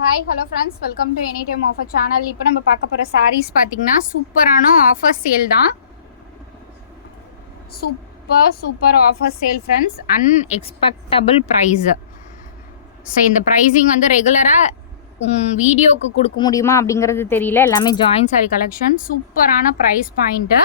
Hi hello friends, welcome to any time offer channel. இப்போ நம்ம பார்க்க போகிற சாரீஸ் பார்த்திங்கன்னா சூப்பரான ஆஃபர் சேல் தான். Super offer sale friends. Unexpectable price. So இந்த ப்ரைஸிங் வந்து ரெகுலராக வீடியோவுக்கு கொடுக்க முடியுமா அப்படிங்கிறது தெரியல. எல்லாமே ஜாயின் சாரி கலெக்ஷன். சூப்பரான ப்ரைஸ் பாயிண்ட்டு.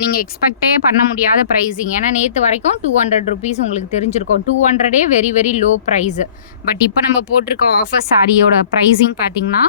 நீங்கள் எக்ஸ்பெக்டே பண்ண முடியாத ப்ரைஸிங். ஏன்னா நேற்று வரைக்கும் 200 ருபீஸ் உங்களுக்கு தெரிஞ்சிருக்கும். 200 very very low price. But இப்போ நம்ம போட்டிருக்க ஆஃபர் சாரியோட ப்ரைஸிங் பார்த்திங்கன்னா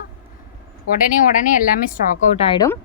உடனே எல்லாமே ஸ்டாக் அவுட் ஆகிடும்.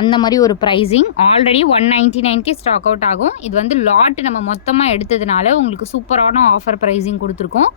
அந்த மாதிரி ஒரு ப்ரைஸிங். ஆல்ரெடி 199க்கே ஸ்டாக் அவுட் ஆகும். இது வந்து லாட் நம்ம மொத்தமாக எடுத்ததுனால உங்களுக்கு சூப்பரான ஆஃபர் ப்ரைஸிங் கொடுத்துருக்கோம்.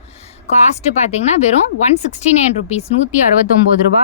காஸ்ட்டு பார்த்தீங்கன்னா வெறும் 169 ருபீஸ், 169 ரூபா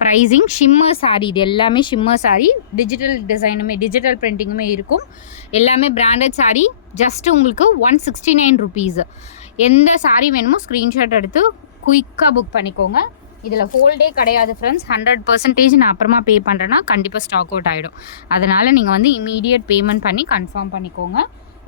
ப்ரைஸிங். ஷிம்மர் சாரீ, இது எல்லாமே ஷிம்மர் சாரீ. டிஜிட்டல் டிசைனுமே டிஜிட்டல் பிரிண்டிங்குமே இருக்கும். எல்லாமே பிராண்டட் சாரீ. ஜஸ்ட்டு உங்களுக்கு 169 ருபீஸ். எந்த சாரீ வேணுமோ ஸ்க்ரீன்ஷாட் எடுத்து குயிக்காக புக் பண்ணிக்கோங்க. இதில் ஹோல்டே கிடையாது ஃப்ரெண்ட்ஸ். 100% நான் அப்புறமா பே பண்ணுறேன்னா கண்டிப்பாக ஸ்டாக் அவுட் ஆகிடும். அதனால் நீங்கள் வந்து இமீடியட் பேமெண்ட் பண்ணி கன்ஃபார்ம் பண்ணிக்கோங்க.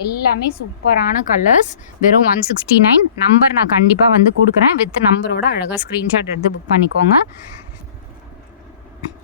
எல்லாமே சூப்பரான கலர்ஸ். வெறும் 169. நம்பர் நான் கண்டிப்பாக வந்து கொடுக்குறேன். வித் நம்பரோட அழகாக ஸ்க்ரீன்ஷாட் எடுத்து புக் பண்ணிக்கோங்க.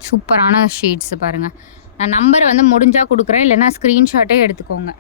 சூப்பரான ஷேட்ஸு பாருங்கள். நான் நம்பரை வந்து முடிஞ்சால் கொடுக்குறேன், இல்லைன்னா ஸ்க்ரீன்ஷாட்டே எடுத்துக்கோங்க.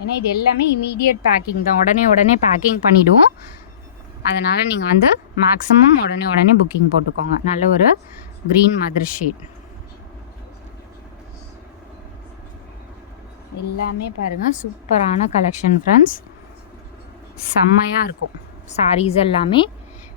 ஏன்னா இது எல்லாமே இமீடியட் பேக்கிங் தான். உடனே பேக்கிங் பண்ணிவிடுவோம். அதனால் நீங்கள் வந்து மேக்ஸிமம் உடனே புக்கிங் போட்டுக்கோங்க. நல்ல ஒரு க்ரீன் மதர் ஷேட். எல்லாமே பாருங்கள் சூப்பரான கலெக்ஷன் ஃப்ரெண்ட்ஸ். செம்மையாக இருக்கும் சாரீஸ் எல்லாமே.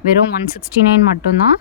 வெறும் 169 மட்டும்தான்.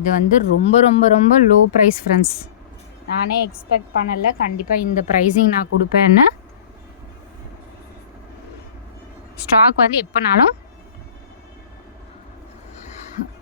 இது வந்து ரொம்ப லோ ப்ரைஸ் ஃப்ரெண்ட்ஸ். நானே எக்ஸ்பெக்ட் பண்ணலை கண்டிப்பாக இந்த ப்ரைஸிங் நான் கொடுப்பேன்னு. ஸ்டாக் வந்து எப்போனாலும்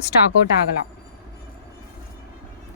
ஸ்டாக் அவுட் ஆகலாம்.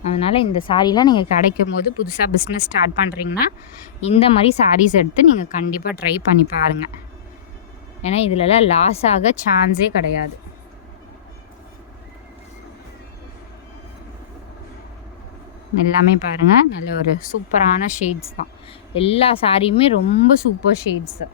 அதனால் இந்த சாரீலாம் நீங்கள் கிடைக்கும் போது புதுசாக பிஸ்னஸ் ஸ்டார்ட் பண்ணுறீங்கன்னா இந்த மாதிரி சாரீஸ் எடுத்து நீங்கள் கண்டிப்பாக ட்ரை பண்ணி பாருங்கள். ஏன்னா இதிலலாம் லாஸ் ஆக சான்ஸே கிடையாது. எல்லாமே பாருங்கள் நல்ல ஒரு சூப்பரான ஷேட்ஸ் தான். எல்லா சாரியுமே ரொம்ப சூப்பர் ஷேட்ஸு.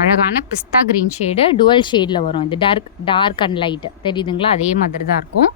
அழகான பிஸ்தா க்ரீன் ஷேடு, டுவல் ஷேடில் வரும். இது டார்க் அண்ட் லைட்டு தெரியுதுங்களா? அதே மாதிரி தான் இருக்கும்.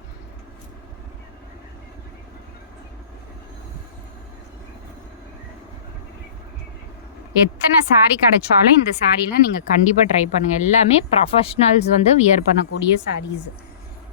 எத்தனை சாரீ கிடைச்சாலும் இந்த சாரீலாம் நீங்கள் கண்டிப்பாக ட்ரை பண்ணுங்கள். எல்லாமே ப்ரொஃபஷ்னல்ஸ் வந்து வியர் பண்ணக்கூடிய சாரீஸ்.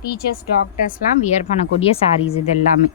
டீச்சர்ஸ், டாக்டர்ஸ்லாம் வியர் பண்ணக்கூடிய சாரீஸ் இது எல்லாமே.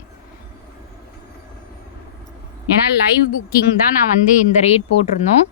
ஏன்னா லைவ் புக்கிங் தான் நான் வந்து இந்த ரேட் போட்டிருந்தோம்.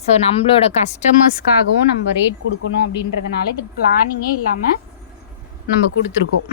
ஸோ நம்மளோட கஸ்டமர்ஸ்க்காகவும் நம்ம ரேட் கொடுக்கணும் அப்படின்றதுனால இது பிளானிங்கே இல்லாமல் நம்ம கொடுத்துருக்கோம்.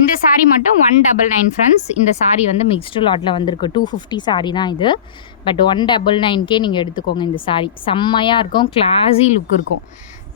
இந்த சாரீ மட்டும் 199 ஃப்ரெண்ட்ஸ். இந்த சாரீ வந்து மிக்ஸ்டு லாட்டில் வந்திருக்கு. 250 சாரீ தான் இது. பட் 199க்கே நீங்கள் எடுத்துக்கோங்க. இந்த சாரீ செம்மையாக இருக்கும். கிளாஸி லுக் இருக்கும்.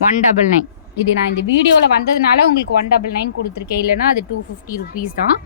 199. இது நான் இந்த வீடியோவில் வந்ததுனால உங்களுக்கு 199 கொடுத்துருக்கேன். இல்லைனா அது 250 ருபீஸ் தான்.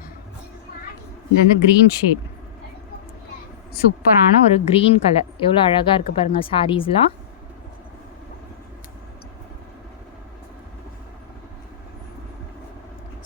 இது வந்து க்ரீன் ஷேட். சூப்பரான ஒரு க்ரீன் கலர். எவ்வளோ அழகாக இருக்குது பாருங்கள் சாரீஸ்லாம்.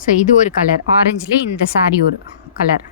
ஸோ இது ஒரு கலர். ஆரஞ்சுலேயே இந்த சாரீ ஒரு கலர்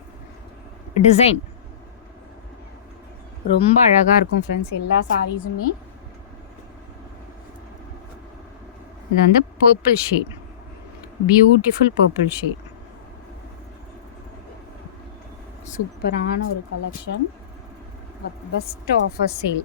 டிசைன். ரொம்ப அழகாக இருக்கும் ஃப்ரெண்ட்ஸ் எல்லா சாரீஸுமே. இது வந்து purple shade. Beautiful purple shade. சூப்பரான ஒரு collection. Best offer sale.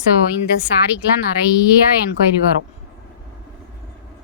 So இந்த சாரீக்கெலாம் நிறையா என்கொயரி வரும்.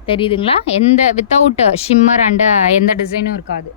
தெரியுதுங்களா? எந்த வித்தவுட் ஷிம்மர் அண்டு எந்த டிசைனும் இருக்காது.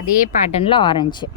அதே பேட்டர்னில் ஆரஞ்சு.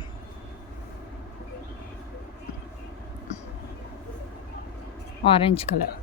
Orange colour.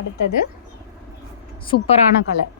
அடுத்தது சூப்பரான கலர்.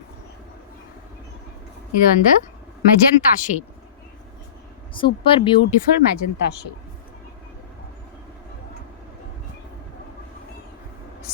இது வந்து magenta shade. Super beautiful magenta shade.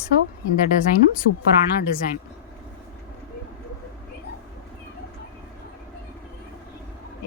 So இந்த டிசைனும் சூப்பரான டிசைன்.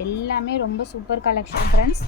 எல்லாமே ரொம்ப சூப்பர் கலெக்ஷன் ஃப்ரெண்ட்ஸ்.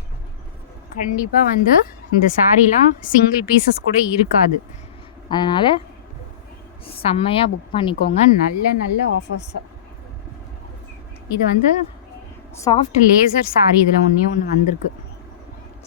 கண்டிப்பாக வந்து இந்த சாரீலாம் சிங்கிள் பீசஸ் கூட இருக்காது. அதனால் செம்மையாக புக் பண்ணிக்கோங்க. நல்ல ஆஃபர்ஸ். இது வந்து சாஃப்ட் லேசர் சாரீ. இதில் ஒன்று வந்திருக்கு.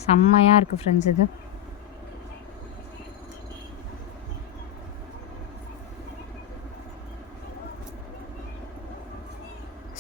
செம்மையாக இருக்குது ஃப்ரெண்ட்ஸ். இது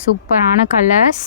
சூப்பரான கலர்ஸ்.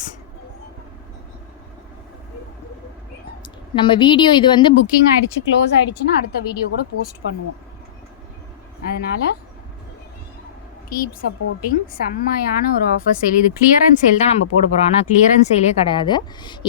நம்ம வீடியோ இது வந்து புக்கிங் ஆகிடுச்சு, க்ளோஸ் ஆகிடுச்சுன்னா அடுத்த வீடியோ கூட போஸ்ட் பண்ணுவோம். அதனால் கீப் சப்போர்ட்டிங். செம்மையான ஒரு ஆஃபர் சேல். இது கிளியரன்ஸ் சேல் தான் நம்ம போட போகிறோம். ஆனால் கிளியரன்ஸ் சேலே கிடையாது.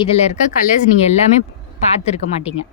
இதில் இருக்க கலர்ஸ் நீங்கள் எல்லாமே பார்த்துருக்க மாட்டீங்க.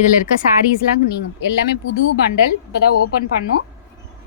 இதில் இருக்க சாரீஸ்லாம் நீங்கள் எல்லாமே புது பண்டல் இப்போ தான் ஓப்பன் பண்ணோம்.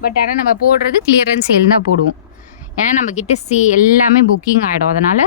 பட் ஆனால் நம்ம போடுறது கிளியரன்ஸ் சேல் தான் போடுவோம். ஏன்னா நம்மக்கிட்ட எல்லாமே புக்கிங் ஆகிடும். அதனால்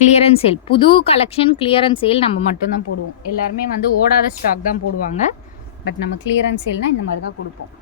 கிளியரன்ஸ் சேல், புது கலெக்ஷன் கிளியரன்ஸ் சேல் நம்ம மட்டும்தான் போடுவோம். எல்லாருமே வந்து ஓடாத ஸ்டாக் தான் போடுவாங்க. பட் நம்ம கிளியரன்ஸ் சேல்னால் இந்த மாதிரி தான் கொடுப்போம்.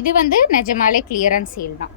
இது வந்து நிஜமாலே கிளியரன்ஸ் சேல் தான்.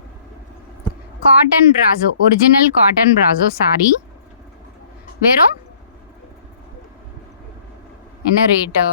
Cotton brasso, original cotton brasso sorry. வெறும் என்ன ரேட்டு?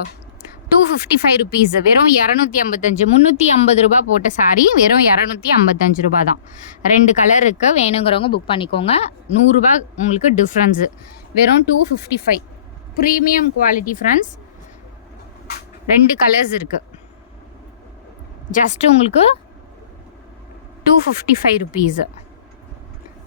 255 ருபீஸ். வெறும் 255, 350 ரூபா போட்ட சாரி வெறும் 255 ரூபா தான். 2 கலர் இருக்குது, வேணுங்கிறவங்க புக் பண்ணிக்கோங்க. 100 ரூபா உங்களுக்கு டிஃப்ரென்ஸு. வெறும் 255. Premium quality friends. 2 கலர்ஸ் இருக்குது. ஜஸ்ட்டு உங்களுக்கு 255 ருபீஸு.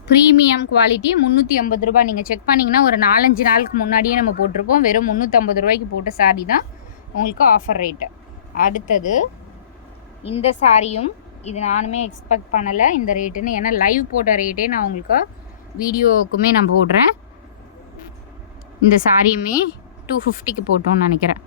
ப்ரீமியம் குவாலிட்டி 350 ரூபா. நீங்கள் செக் பண்ணிங்கன்னா ஒரு 4-5 நாளுக்கு முன்னாடியே நம்ம போட்டிருப்போம். வெறும் 350 ரூபாய்க்கு போட்ட சாரி தான் உங்களுக்கு ஆஃபர் ரேட்டு. அடுத்தது இந்த சாரியும் இது நானுமே எக்ஸ்பெக்ட் பண்ணலை இந்த ரேட்டுன்னு. ஏன்னா லைவ் போட்ட ரேட்டே நான் உங்களுக்கு வீடியோவுக்குமே நான் போடுறேன். இந்த சாரியுமே 250க்கு போட்டோன்னு நினைக்கிறேன்.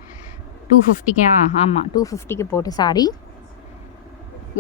250க்கு ஆமாம் 250க்கு போட்ட sari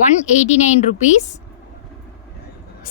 189 rupees.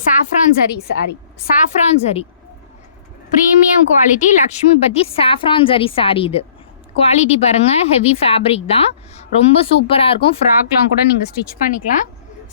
Saffron zari sari. Saffron zari premium quality Lakshmipathi saffron zari sari. இது குவாலிட்டி பாருங்கள், ஹெவி ஃபேப்ரிக் தான், ரொம்ப சூப்பராக இருக்கும். ஃப்ராக்லாம் கூட நீங்கள் ஸ்டிச் பண்ணிக்கலாம்.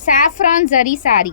Saffron zari sari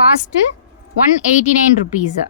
cost 189 rupees.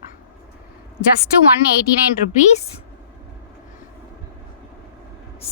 Just 189 rupees.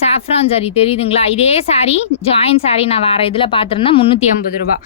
Saffron zari தெரியுதுங்களா? இதே சாரி ஜாயின் சாரி நான் வேறு இதில் பார்த்துருந்தேன் 350 ரூபா.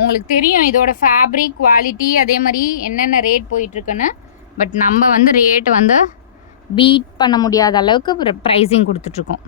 உங்களுக்கு தெரியும் இதோட ஃபேப்ரிக் குவாலிட்டி அதே மாதிரி என்னென்ன ரேட் போயிட்டுருக்குன்னு. பட் நம்ம வந்து ரேட் வந்து பீட் பண்ண முடியாத அளவுக்கு ப்ரைஸிங் கொடுத்துட்ருக்கோம்.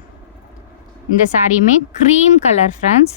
இந்த சாரியுமே க்ரீம் கலர் ஃப்ரெண்ட்ஸ்.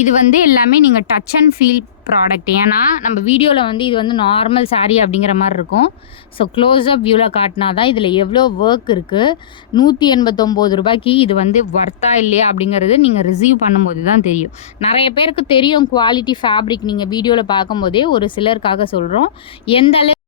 இது வந்து எல்லாமே நீங்கள் டச் அண்ட் ஃபீல் ப்ராடக்ட். ஏன்னா நம்ம வீடியோவில் வந்து இது வந்து நார்மல் சாரீ அப்படிங்கிற மாதிரி இருக்கும். ஸோ க்ளோஸ்அப் வியூவில் காட்டினா தான் இதில் எவ்வளோ ஒர்க் இருக்குது. 189 ரூபாய்க்கு இது வந்து வர்த்தா இல்லையா அப்படிங்கிறது நீங்கள் ரிசீவ் பண்ணும்போது தான் தெரியும். நிறைய பேருக்கு தெரியும் குவாலிட்டி ஃபேப்ரிக். நீங்கள் வீடியோவில் பார்க்கும்போதே ஒரு சிலருக்காக சொல்கிறோம் எந்த அளவு.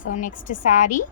ஸோ நெக்ஸ்ட்டு சாரி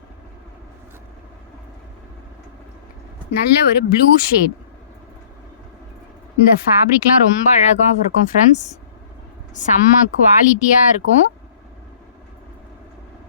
நல்ல ஒரு ப்ளூ ஷேட். இந்த ஃபேப்ரிக்லாம் ரொம்ப அழகாக இருக்கும் ஃப்ரெண்ட்ஸ். செம்ம குவாலிட்டியாக இருக்கும்.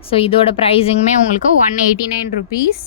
ஸோ இதோட ப்ரைஸிங்குமே உங்களுக்கு 189 ருபீஸ்.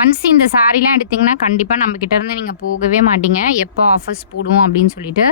ஒன்ஸ் இந்த சாரீலாம் எடுத்திங்கன்னா கண்டிப்பாக நம்மக்கிட்ட இருந்து நீங்கள் போகவே மாட்டீங்க. எப்போ ஆஃபர்ஸ் போடுவோம் அப்படின்னு சொல்லிட்டு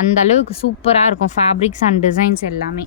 அந்த அளவுக்கு சூப்பராக இருக்கும் ஃபேப்ரிக்ஸ் அண்ட் டிசைன்ஸ் எல்லாமே.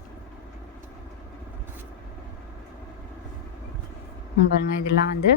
பாருங்கள், இதெல்லாம் வந்து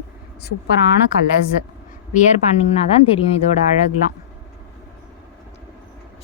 சூப்பரான கலர்ஸு. வியர் பண்ணிங்கன்னா தான் தெரியும் இதோட அழகுலாம்.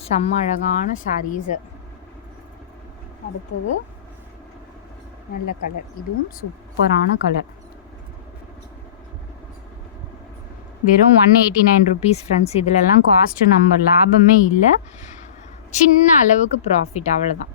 செம்ம அழகான சாரீஸு. அடுத்தது நல்ல கலர், இதுவும் சூப்பரான கலர். வெறும் 189 ருபீஸ் ஃப்ரெண்ட்ஸ். இதிலெல்லாம் காஸ்ட்டு நம்ம லாபமே இல்லை, சின்ன அளவுக்கு ப்ராஃபிட், அவ்வளோதான்.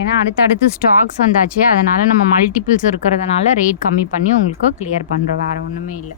ஏன்னா அடுத்தடுத்து ஸ்டாக்ஸ் வந்தாச்சு, அதனால் நம்ம மல்டிபிள்ஸ் இருக்கிறதுனால ரேட் கம்மி பண்ணி உங்களுக்கு கிளியர் பண்ணுறோம். வேறு ஒன்றுமே இல்லை,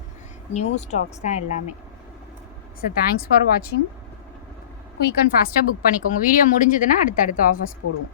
நியூ ஸ்டாக்ஸ் தான் எல்லாமே. ஸோ தேங்க்ஸ் ஃபார் வாட்சிங். குயிக் அண்ட் ஃபாஸ்ட்டாக புக் பண்ணிக்கோங்க. வீடியோ முடிஞ்சதுன்னா அடுத்தடுத்து ஆஃபர்ஸ் போடுவோம்.